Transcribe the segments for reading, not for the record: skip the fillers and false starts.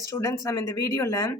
Students நம்ம இந்த வீடியோவில்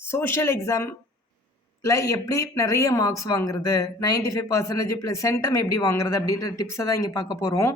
சோஷியல் எக்ஸாமில் எப்படி நிறைய மார்க்ஸ் வாங்குறது 95% ப்ளஸ் சென்டம் எப்படி வாங்குறது அப்படின்ற டிப்ஸை தான் இங்கே பார்க்க போகிறோம்.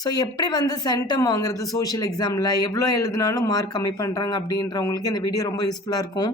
ஸோ எப்படி சென்டம் வாங்குறது சோஷியல் எக்ஸாமில் எவ்வளோ எழுதினாலும் மார்க் கம்மி பண்ணுறாங்க அப்படின்றவங்களுக்கு இந்த வீடியோ ரொம்ப யூஸ்ஃபுல்லாக இருக்கும்.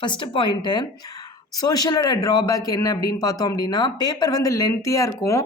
ஃபஸ்ட்டு பாயிண்ட்டு, சோஷியலோட ட்ராபேக் என்ன அப்படின்னு பார்த்தோம் அப்படின்னா, பேப்பர் லென்த்தியாக இருக்கும்.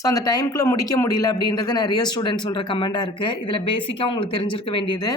ஸோ அந்த டைம்குள்ளே முடிக்க முடியல அப்படின்றது நிறைய ஸ்டூடெண்ட்ஸ் சொல்கிற கமெண்ட்டாக இருக்குது. இதில் பேசிக்காக உங்களுக்கு தெரிஞ்சிருக்க வேண்டியது,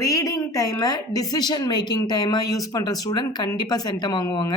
ரீடிங் டைமை டிசிஷன் மேக்கிங் டைமாக யூஸ் பண்ணுற ஸ்டூடெண்ட் கண்டிப்பாக சென்டம் வாங்குவாங்க.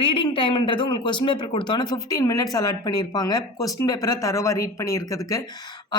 ரீடிங் டைம்ன்றது உங்களுக்கு கொஸ்டின் பேப்பர் கொடுத்தோன்னே 15 மினிட்ஸ் அலாட் பண்ணியிருப்பாங்க கொஸ்டின் பேப்பரை தரோவாக ரீட் பண்ணியிருக்கிறதுக்கு.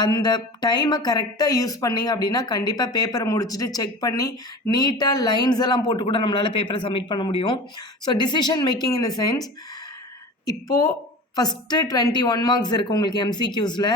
அந்த டைமை கரெக்டாக யூஸ் பண்ணிங்க அப்படின்னா கண்டிப்பாக பேப்பரை முடிச்சுட்டு செக் பண்ணி நீட்டாக லைன்ஸ் எல்லாம் போட்டு கூட நம்மளால் பேப்பரை சப்மிட் பண்ண முடியும். So decision making in the sense, இப்போது ஃபஸ்ட்டு 21 மார்க்ஸ் இருக்குது உங்களுக்கு எம்சிக்யூஸில்.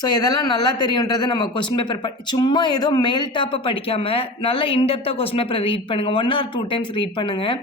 ஸோ எதெல்லாம் நல்லா தெரியுன்றது நம்ம கொஸ்டின் பேப்பர் சும்மா ஏதோ மேல் டாப்பை படிக்காமல் நல்லா இன்டெப்த்தாக கொஸ்டின் பேப்பரை ரீட் பண்ணுங்கள். 1 or 2 டைம்ஸ் ரீட் பண்ணுங்கள்.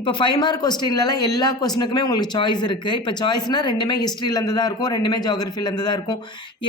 இப்போ 5 மார்க் கொஸ்டின்லலாம் எல்லா கொஸ்டினுக்குமே உங்களுக்கு சாய்ஸ் இருக்குது. இப்போ சாய்ஸ்னால் ரெண்டுமே ஹிஸ்ட்ரியிலேருந்து தான் இருக்கும், ரெண்டுமே ஜியாகிரஃபிலேருந்து தான் இருக்கும்.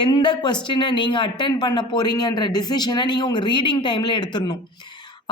எந்த கொஸ்டினை நீங்கள் அட்டென்ட் பண்ண போகிறீங்கன்ற டிசிஷனை நீங்கள் உங்கள் ரீடிங் டைமில் எடுத்துடணும்.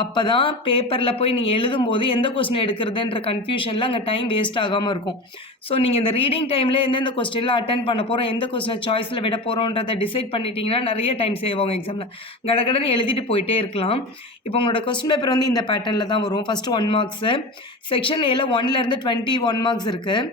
அப்போ தான் பேப்பரில் போய் நீங்கள் எழுதும்போது எந்த கொஸ்டின் எடுக்கிறதுன்ற கன்ஃபியூஷனில் அங்கே டைம் வேஸ்ட் ஆகாமல் இருக்கும். ஸோ நீங்கள் இந்த ரீடிங் டைமில் எந்தெந்த கொஸ்டினில் அட்டென்ட் பண்ண போகிறோம், எந்த கொஸ்டினை சாய்ஸில் விட போகிறோன்றதை டிசைட் பண்ணிட்டீங்கன்னா நிறைய டைம் சேவ் ஆகும். எக்ஸாமில் கடகடன்னு எழுதிட்டு போயிட்டே இருக்கலாம். இப்போ உங்களோட கொஸ்டின் பேப்பர் இந்த பேட்டர்னில் தான் வரும். ஃபஸ்ட்டு 1 மார்க்ஸு செக்ஷன் ஏல 1லேருந்து 21 மார்க்ஸ் இருக்குது.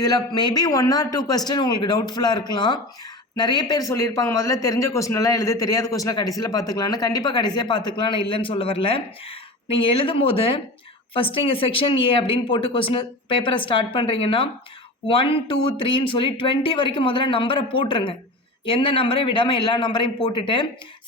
இதில் மேபி 1 or 2 கொஸ்டின் உங்களுக்கு டவுட்ஃபுல்லாக இருக்கலாம். நிறைய பேர் சொல்லியிருப்பாங்க, முதல்ல தெரிஞ்ச கொஸ்டினெல்லாம் எழுத, தெரியாத கொஸ்டினை கடைசியில் பார்த்துக்கலான்னு. கண்டிப்பாக கடைசியாக பார்த்துக்கலாம், நான் இல்லைன்னு சொல்ல வரல. நீங்கள் எழுதும்போது ஃபஸ்ட்டு இங்கே செக்ஷன் ஏ அப்படின்னு போட்டு கொஸ்டின் பேப்பரை ஸ்டார்ட் பண்ணுறீங்கன்னா 1, 2, 3ன்னு சொல்லி 20 வரைக்கும் முதல்ல நம்பரை போட்டுருங்க. எந்த நம்பரையும் விடாமல் எல்லா நம்பரையும் போட்டுட்டு,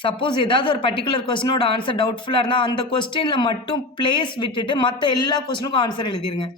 சப்போஸ் ஏதாவது ஒரு பர்டிகுலர் கொஸ்டினோட ஆன்சர் டவுட்ஃபுல்லாக இருந்தால் அந்த கொஸ்டினில் மட்டும் பிளேஸ் விட்டுட்டு மற்ற எல்லா கொஸ்டினுக்கும் ஆன்சர் எழுதிருங்க.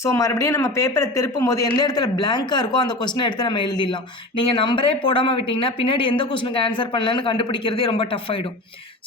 ஸோ மறுபடியும் நம்ம பேப்பரை திருப்பும் போது எந்த இடத்துல பிளாங்காக இருக்கோ அந்த கொஸ்டினை எடுத்து நம்ம எழுதிடலாம். நீங்கள் நம்பரே போடாமல் விட்டிங்கன்னா பின்னாடி எந்த கொஸ்டினுக்கு ஆன்சர் பண்ணலன்னு கண்டுபிடிக்கிறதே ரொம்ப டஃப் ஆகிடும்.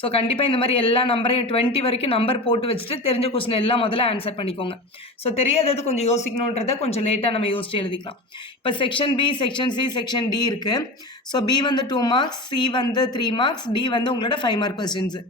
ஸோ கண்டிப்பாக இந்த மாதிரி எல்லா நம்பரையும் 20 வரைக்கும் நம்பர் போட்டு வச்சுட்டு தெரிஞ்ச கொஸ்டின் எல்லாம் முதல்ல ஆன்சர் பண்ணிக்கோங்க. ஸோ தெரியாதது கொஞ்சம் யோசிக்கணுன்றதை கொஞ்சம் லேட்டாக நம்ம யோசிச்சு எழுதிக்கலாம். இப்போ section B, section C, section D இருக்குது. So B 2 marks, C 3 marks, D உங்களோட 5 மார்க் கொஸ்டின்ஸு.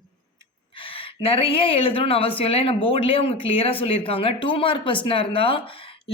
நிறைய எழுதணும்னு அவசியம் இல்லை, ஏன்னா போர்ட்லேயே அவங்க கிளியராக சொல்லியிருக்காங்க. 2 மார்க் கொஸ்டினாக இருந்தால்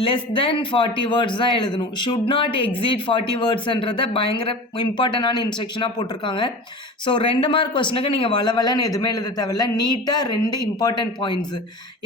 லெஸ் தென் 40 வேர்ட்ஸ் தான் எழுதணும். ஷுட் நாட் எக்ஸீட் 40 வேர்ட்ஸ்ன்றதை பயங்கர இம்பார்ட்டண்டான இன்ஸ்ட்ரக்ஷனாக போட்டிருக்காங்க. ஸோ 2 மார்க் கொஸ்டினுக்கு நீங்கள் வளவலன்னு எதுவுமே எழுத தேவையில்ல. நீட்டாக 2 இம்பார்ட்டன்ட் பாயிண்ட்ஸு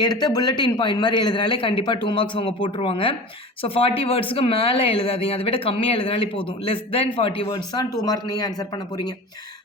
எடுத்து புல்லட்டின் பாயிண்ட் மாதிரி எழுதினாலே கண்டிப்பாக 2 மார்க்ஸ் அவங்க போட்டுருவாங்க. ஸோ 40 வேர்ட்ஸுக்கு மேலே எழுதாதீங்க, அதை விட கம்மியாக எழுதினாலே போதும். லெஸ் தென் 40 வேர்ட்ஸ் தான் 2 மார்க் நீங்கள் ஆன்சர் பண்ண போகிறீங்க.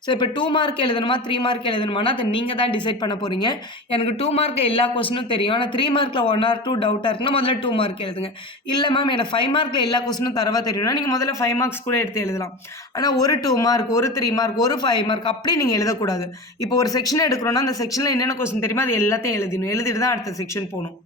ஸோ இப்போ 2 மார்க் எழுதணுமா 3 மார்க் எழுதணுமானா அதை நீங்கள் தான் டிசைட் பண்ண போகிறீங்க. எனக்கு 2 மார்க்கில் எல்லா கொஸ்டினும் தெரியும், ஆனால் 3 மார்க்கில் 1 or 2 டவுட்டாக இருக்குன்னா முதல்ல 2 மார்க் எழுதுங்க. இல்லை மேம் எனக்கு 5 மார்க்கில் எல்லா கொஸ்டினும் தரவா தெரியும்னா நீங்கள் முதல்ல 5 மார்க்ஸ் கூட எடுத்து எழுதலாம். ஆனால் ஒரு 2 மார்க், ஒரு 3 மார்க், ஒரு 5 மார்க் அப்படி நீங்கள் எழுதக்கூடாது. இப்போ ஒரு செக்ஷன் எடுக்கிறோன்னா அந்த செக்ஷனில் என்னென்ன கொஸ்டின் தெரியுமோ அது எல்லாத்தையும் எழுதிடணும். எழுதிட்டு தான் அடுத்த செக்ஷன் போகணும்.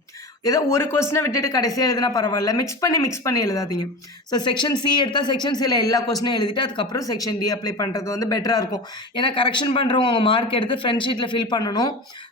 ஏதோ ஒரு கொஸ்டினை விட்டுட்டு கடைசியாக எழுதினா பரவாயில்ல, மிக்ஸ் பண்ணி எழுதாதீங்க. ஸோ செக்ஷன் சி எடுத்தால் செக்ஷன் சியில் எல்லா கொஸ்டினும் எழுதிட்டு அதுக்கப்புறம் செக்ஷன் டி அப்ளை பண்ணுறது பெட்டராக இருக்கும். ஏன்னா கரெக்ஷன் பண்ணுறவங்க உங்கள் மார்க் எடுத்து ஃப்ரண்ட் ஷீட்டில் ஃபில் பண்ணணும்.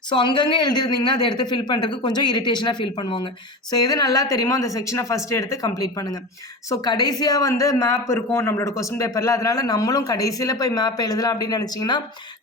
ஸோ அங்கங்கே எழுதிருந்தீங்கன்னா அதை எடுத்து ஃபில் பண்ணுறதுக்கு கொஞ்சம் இரிட்டேஷனாக ஃபீல் பண்ணுவாங்க. ஸோ எது நல்லா தெரியுமோ அந்த செக்ஷனை ஃபஸ்ட்டு எடுத்து கம்ப்ளீட் பண்ணுங்கள். ஸோ கடைசியாக மேப் இருக்கும் நம்மளோட கொஸ்டின் பேப்பரில், அதனால் நம்மளும் கடைசியில் போய் மேப் எழுதலாம் அப்படின்னு நினச்சிங்கன்னா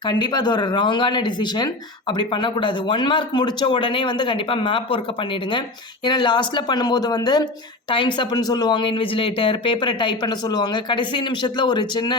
கண்டிப்பாக அது ஒரு ராங்கான டிசிஷன். அப்படி பண்ணக்கூடாது. 1 மார்க் முடித்த உடனே கண்டிப்பாக மேப் ஒர்க்கை பண்ணிவிடுங்க. ஏன்னா லாஸ்ட்டில் பண்ணும்போது டைம்ஸ் அப்னு சொல்லுவாங்க, இன்விஜிலேட்டர் பேப்பரை டைப் பண்ண சொல்லுவாங்க. கடைசி நிமிஷத்தில் ஒரு சின்ன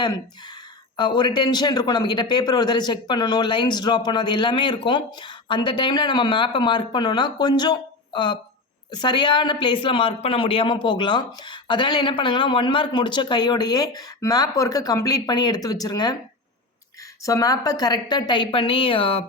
ஒரு டென்ஷன் இருக்கும் நம்மக்கிட்ட. பேப்பர் ஒரு தடவை செக் பண்ணணும், லைன்ஸ் ட்ரா பண்ணணும், அது எல்லாமே இருக்கும். அந்த டைமில் நம்ம மேப்பை மார்க் பண்ணோன்னா கொஞ்சம் சரியான பிளேஸில் மார்க் பண்ண முடியாமல் போகலாம். அதனால் என்ன பண்ணுங்கன்னா 1 மார்க் முடித்த கையோடையே மேப் ஒர்க்கை கம்ப்ளீட் பண்ணி எடுத்து வச்சுருங்க. ஸோ மேப்பை கரெக்டாக டைப் பண்ணி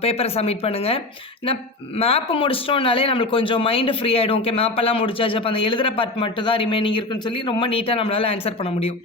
பேப்பரை சப்மிட் பண்ணுங்கள். ஏன்னா மேப்பை முடிச்சிட்டோம்னாலே நம்மளுக்கு கொஞ்சம் மைண்டு ஃப்ரீ ஆகிடும். ஓகே மேப்பெல்லாம் முடிச்சாச்சு, அப்போ அந்த எழுதுகிற பார்ட் மட்டும் தான் ரிமைனிங் இருக்குன்னு சொல்லி ரொம்ப நீட்டாக நம்மளால் ஆன்சர் பண்ண முடியும்.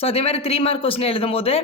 ஸோ அதே மாதிரி 3 மார்க் கொஸ்டின் எழுதும்போது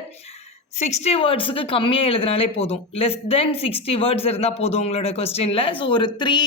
60 வேர்ட்ஸுக்கு கம்மியாக எழுதினாலே போதும். லெஸ் தென் 60 வேர்ட்ஸ் இருந்தால் போதும் உங்களோட கொஸ்டினில். ஸோ ஒரு 3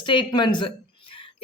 ஸ்டேட்மெண்ட்ஸு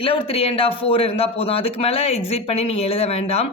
இல்லை ஒரு 3 and 4 இருந்தால் போதும். அதுக்கு மேலே எக்ஸிட் பண்ணி நீங்கள் எழுத வேண்டாம்.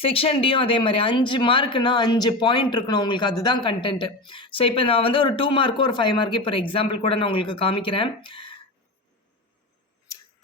செக்ஷன் டியும் அதே மாதிரி 5 மார்க்குன்னா 5 பாயிண்ட் இருக்கணும் உங்களுக்கு, அதுதான் கண்டென்ட்டு. ஸோ இப்போ நான் ஒரு 2 மார்க்கு ஒரு 5 மார்க்கு இப்போ ஒரு எக்ஸாம்பிள் கூட நான் உங்களுக்கு காமிக்கிறேன்.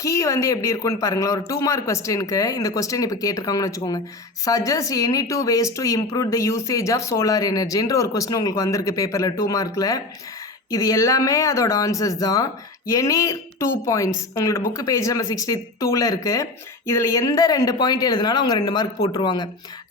கீ எப்படி இருக்குன்னு பாருங்களேன். ஒரு 2 மார்க் கொஸ்டினுக்கு இந்த கொஸ்டின் இப்போ கேட்டிருக்காங்கன்னு வச்சுக்கோங்க. Suggest any 2 ways to improve the usage of solar energyன்ற ஒரு கொஸ்டின் உங்களுக்கு வந்திருக்கு பேப்பரில் 2 மார்க்கில். இது எல்லாமே அதோட ஆன்சர்ஸ் தான். எனி 2 பாயிண்ட்ஸ் உங்களோட புக்கு பேஜ் நம்பர் 62ல இருக்குது. இதில் எந்த 2 பாயிண்ட் எழுதினாலும் அவங்க 2 மார்க் போட்டுருவாங்க.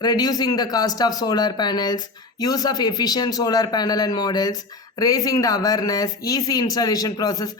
Reducing the cost of solar panels, use of efficient solar panel and models, raising the awareness, easy installation process,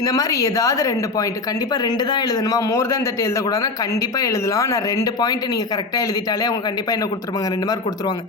இந்த மாதிரி ஏதாவது 2 பாயிண்ட். கண்டிப்பாக 2 தான் எழுதணுமா, மோர் தேன் தட் எழுதக்கூடாதுன்னா கண்டிப்பாக எழுதலாம். நான் 2 பாயிண்ட் நீங்கள் கரெக்டாக எழுதிட்டாலே அவங்க கண்டிப்பாக என்ன கொடுத்துருவாங்க, 2 மார்க் கொடுத்துருவாங்க.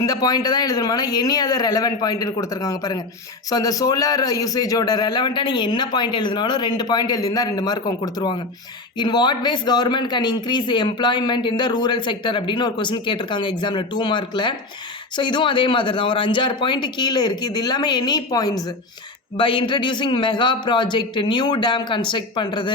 இந்த பாயிண்ட்டை தான் எழுதணுமானா எனி அதர் ரெலவெண்ட் பாயிண்ட்னு கொடுத்துருக்காங்க பாருங்கள். ஸோ அந்த சோலார் யூசேஜோட ரெலவெண்ட்டாக நீங்கள் என்ன பாயிண்ட் எழுதினாலும் 2 பாயிண்ட் எழுதிருந்தால் 2 மார்க் அவங்க கொடுத்துருவாங்க. In what ways government can increase employment in the rural sector அப்படின்னு ஒரு கொஸ்டின் கேட்டிருக்காங்க எக்ஸாமில் 2 மார்க்கில். ஸோ இதுவும் அதே மாதிரி தான், ஒரு 5-6 பாயிண்ட் கீழே இருக்குது. இது இல்லாமல் any points by introducing mega project, new dam construct பண்ணுறது,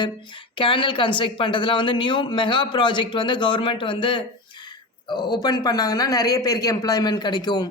கேனல் கன்ஸ்ட்ரக்ட் பண்ணுறதுலாம் வந்து நியூ மெகா ப்ராஜெக்ட் வந்து கவர்மெண்ட் வந்து ஓப்பன் பண்ணாங்கன்னா நிறைய பேருக்கு எம்ப்ளாய்மெண்ட் கிடைக்கும்.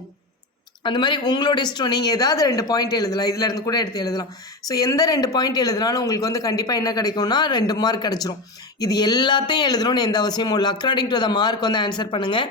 அந்த மாதிரி உங்களோட இஷ்டம், நீங்கள் ஏதாவது 2 பாயிண்ட் எழுதலாம், இதில் இருந்து கூட எடுத்து எழுதலாம். ஸோ எந்த 2 பாயிண்ட் எழுதினாலும் உங்களுக்கு வந்து கண்டிப்பாக என்ன கிடைக்கும்னா 2 மார்க் கிடச்சிரும். இது எல்லாத்தையும் எழுதணும்னு எந்த அவசியமும் இல்லை. அக்கார்டிங் டு த மார்க் வந்து ஆன்சர் பண்ணுங்கள்.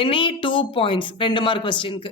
எனி 2 பாயிண்ட்ஸ் 2 மார்க் கொஸ்டினுக்கு.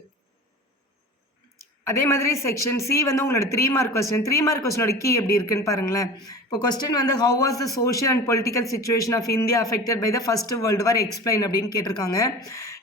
அதே மாதிரி செக்ஷன் சி வந்து உங்களோட 3 மார்க் கொஸ்டின். 3 மார்க் கொஸ்டினோட கீ எப்படி இருக்குன்னு பாருங்களேன். இப்போ கொஸ்டின் வந்து how was the social and political situation of India affected by the first world war explain அப்படின்னு கேட்டிருக்காங்க.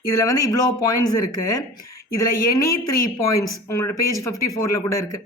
இதில் வந்து இவ்வளோ பாயிண்ட்ஸ் இருக்குது. இதில் எனி 3 பாயிண்ட்ஸ் உங்களோட பேஜ் 54ல் கூட இருக்குது.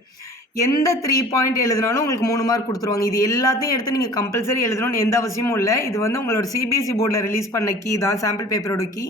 எந்த 3 பாயிண்ட் எழுதினாலும் உங்களுக்கு 3 மார்க் கொடுத்துருவாங்க. இது எல்லாத்தையும் எடுத்து நீங்கள் கம்பல்சரி எழுதணும்னு எந்த அவசியமும் இல்லை. இது வந்து உங்களோட சிபிஎஸ்சி போர்டில் ரிலீஸ் பண்ண கீ தான், சாம்பிள் பேப்பரோட கீ.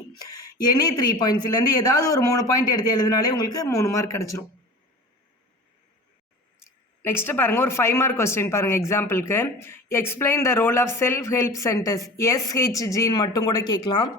எனி 3 பாயிண்ட்ஸ் இதுலேருந்து ஏதாவது ஒரு 3 பாயிண்ட் எடுத்து எழுதினாலே உங்களுக்கு 3 மார்க் கிடச்சிரும். நெக்ஸ்ட்டு பாருங்கள், ஒரு 5 மார்க் கொஸ்டின் பாருங்கள் எக்ஸாம்பிளுக்கு. Explain the role of self help centres, எஸ்ஹெச்ஜின்னு மட்டும் கூட கேட்கலாம்.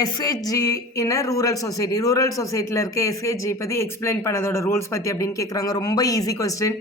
SHG in rural society, rural சொசைட்டியில் இருக்க எஸ்ஹெச்ஜி பற்றி எக்ஸ்பிளைன் பண்ணதோட ரூல்ஸ் பற்றி அப்படின்னு கேட்குறாங்க. ரொம்ப ஈஸி கொஸ்டின்,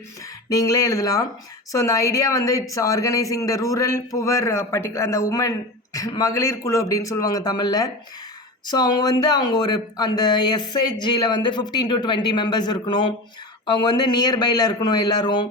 நீங்களே எழுதலாம். ஸோ அந்த ஐடியா வந்து it's organising the rural poor particular, அந்த உமன் மகளிர் குழு அப்படின்னு சொல்லுவாங்க தமிழில். ஸோ அவங்க ஒரு அந்த எஸ்ஹெச்ஜியில் வந்து 15 to 20 மெம்பர்ஸ் இருக்கணும். அவங்க வந்து நியர்பையில் இருக்கணும் எல்லோரும்.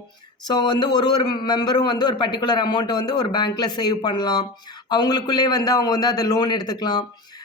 ஸோ வந்து ஒரு மெம்பரும் வந்து ஒரு பர்டிகுலர் அமௌண்ட்டை வந்து ஒரு பேங்க்கில் சேவ் பண்ணலாம். அவங்களுக்குள்ளே வந்து அவங்க வந்து அதை லோன் எடுத்துக்கலாம்.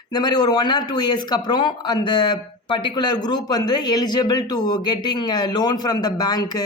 இந்த மாதிரி ஒரு 1 or 2 இயர்ஸ்க்கு அப்புறம் அந்த பர்டிகுலர் குரூப் வந்து eligible to getting loan from the bank.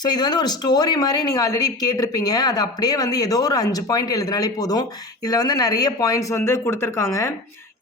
So இது வந்து ஒரு ஸ்டோரி மாதிரி நீங்கள் ஆல்ரெடி கேட்டிருப்பீங்க. அது அப்படியே வந்து ஏதோ ஒரு 5 பாயிண்ட் எழுதினாலே போதும். இதில் வந்து நிறைய பாயிண்ட்ஸ் வந்து கொடுத்துருக்காங்க.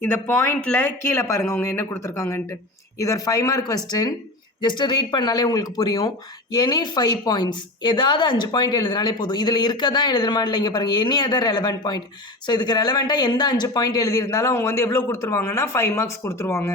இந்த பாயிண்டில் கீழே பாருங்கள் அவங்க என்ன கொடுத்துருக்காங்கன்ட்டு. இது ஒரு 5 மார்க் கொஸ்டின். ஜஸ்ட்டு ரீட் பண்ணாலே உங்களுக்கு புரியும். எனி 5 பாயிண்ட்ஸ், ஏதாவது 5 பாயிண்ட் எழுதினாலே போதும். இதில் இருக்க தான் எழுதணுமா இல்லைங்க பாருங்கள், any other relevant point. So இதுக்கு ரெலவெண்ட்டாக எந்த 5 பாயிண்ட் எழுதியிருந்தாலும் அவங்க வந்து எவ்வளோ கொடுத்துருவாங்கன்னா 5 மார்க்ஸ் கொடுத்துருவாங்க.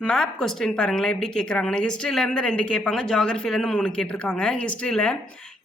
மேப் கொஸ்டின் பாருங்களேன் எப்படி கேட்குறாங்கன்னா, ஹிஸ்ட்ரியிலேருந்து 2 கேட்பாங்க, ஜியாகிரஃபிலேருந்து 3 கேட்டிருக்காங்க. ஹிஸ்ட்ரியில்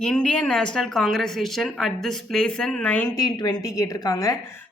Indian National Congress session at this place in 1920 கேட்டிருக்காங்க.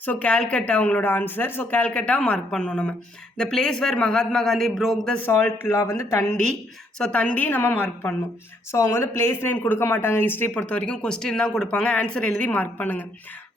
ஸோ கேல்கட்டா அவங்களோட ஆன்சர். ஸோ கேல்கட்டா மார்க் பண்ணணும் நம்ம. இந்த place where Mahatma Gandhi broke the salt law வந்து தண்டி. ஸோ தண்டி நம்ம மார்க் பண்ணணும். ஸோ அவங்க வந்து பிளேஸ் நேம் கொடுக்க மாட்டாங்க ஹிஸ்ட்ரி பொறுத்த வரைக்கும், கொஸ்டின் தான் கொடுப்பாங்க. ஆன்சர் எழுதி மார்க் பண்ணுங்கள்.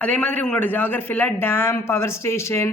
அதே மாதிரி உங்களோட ஜியாகிரஃபியில் dam, power station,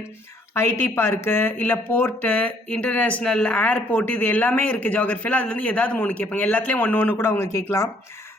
IT park, இல்லை போர்ட்டு, இன்டர்நேஷ்னல் ஏர்போர்ட், இது எல்லாமே இருக்குது ஜியாகிரஃபியில். அதுலேருந்து ஏதாவது 3 கேட்பாங்க. எல்லாத்துலேயும் ஒன்று கூட அவங்க கேட்கலாம்.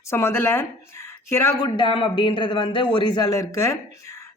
ஸோ முதல்ல ஹிராகுட் டேம் அப்படின்றது வந்து ஒரிசாவில் இருக்குது.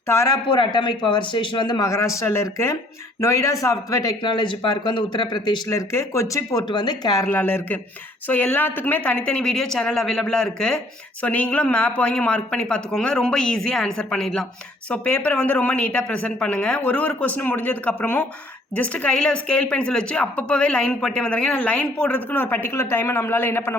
தாராப்பூர் அட்டாமிக் பவர் ஸ்டேஷன் வந்து மகாராஷ்டிராவில் இருக்குது. நொய்டா சாஃப்ட்வேர் டெக்னாலஜி பார்க் வந்து உத்தரப்பிரதேஷில் இருக்குது. கொச்சி போர்ட் வந்து கேரளாவில் இருக்குது. ஸோ எல்லாத்துக்குமே தனித்தனி வீடியோ சேனல் அவைலபிளாக இருக்குது. ஸோ நீங்களும் மேப் வாங்கி மார்க் பண்ணி பார்த்துக்கோங்க. ரொம்ப ஈஸியாக ஆன்சர் பண்ணிடலாம். ஸோ பேப்பரை வந்து ரொம்ப நீட்டாக ப்ரெசென்ட் பண்ணுங்கள். ஒரு கொஸ்டின் முடிஞ்சதுக்கப்புறமும் ஜஸ்ட்டு கையில் ஸ்கேல் பென்சில் வச்சு அப்பப்போவே லைன் போட்டே வந்துடுங்க. ஏன்னா லைன் போடுறதுக்குன்னு ஒரு பர்டிகுலர் டைமை நம்மளால் என்ன பண்ண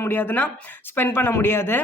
முடியாதுன்னா ஸ்பெண்ட் பண்ண முடியாது.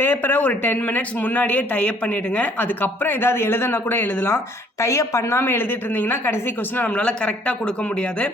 பேப்பரை ஒரு 10 minutes முன்னாடியே டைப் பண்ணிவிடுங்க. அதுக்கப்புறம் ஏதாவது எழுதுனா கூட எழுதலாம். டைப் பண்ணாமல் எழுதிட்டு இருந்தீங்கன்னா கடைசி கொஸ்டினை நம்மளால் கரெக்டாக கொடுக்க முடியாது.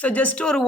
ஸோ ஜஸ்ட் ஒரு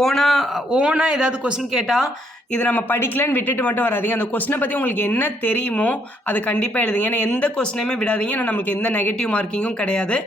ஓனாக ஏதாவது கொஸ்டின் கேட்டால் இது நம்ம படிக்கலன்னு விட்டுட்டு மட்டும் வராதிங்க. அந்த கொஸ்டினை பற்றி உங்களுக்கு என்ன தெரியுமோ அது கண்டிப்பாக எழுதுங்க. ஏன்னா எந்த கொஸ்டினையுமே விடாதீங்க. ஏன்னா நமக்கு எந்த நெகட்டிவ் மார்க்கிங்கும் கிடையாது.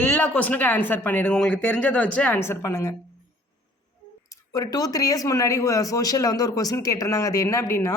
எல்லா கொஸ்டினுக்கும் ஆன்சர் பண்ணிவிடுங்க. உங்களுக்கு தெரிஞ்சதை வச்சு ஆன்சர் பண்ணுங்கள். ஒரு 2-3 years முன்னாடி சோஷியலில் வந்து ஒரு கொஸ்டின் கேட்டிருந்தாங்க. அது என்ன அப்படின்னா,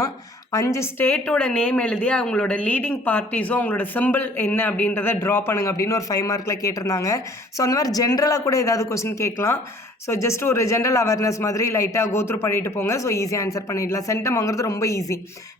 5 ஸ்டேட்டோட நேம் எழுதி அவங்களோட லீடிங் பார்ட்டிஸும் அவங்களோட சிம்பிள் என்ன அப்படின்றத ட்ரா பண்ணுங்க அப்படின்னு ஒரு 5 மார்க்கில் கேட்டிருந்தாங்க. ஸோ அந்த மாதிரி ஜென்ரலாக கூட ஏதாவது கொஸ்டின் கேட்கலாம். ஸோ ஜஸ்ட் ஒரு ஜென்ரல் அவேர்னஸ் மாதிரி லைட்டாக கோத்ரூ பண்ணிட்டு போங்க. ஸோ ஈஸியாக ஆன்சர் பண்ணிடலாம். சென்டம் வாங்குறது ரொம்ப ஈஸி.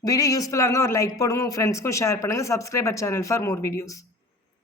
வீடியோ யூஸ்ஃபுல்லாக இருந்தால் ஒரு லைக் போடுங்க, உங்கள் ஃப்ரெண்ட்ஸ்க்கும் ஷேர் பண்ணுங்கள். Subscribe our channel for more videos.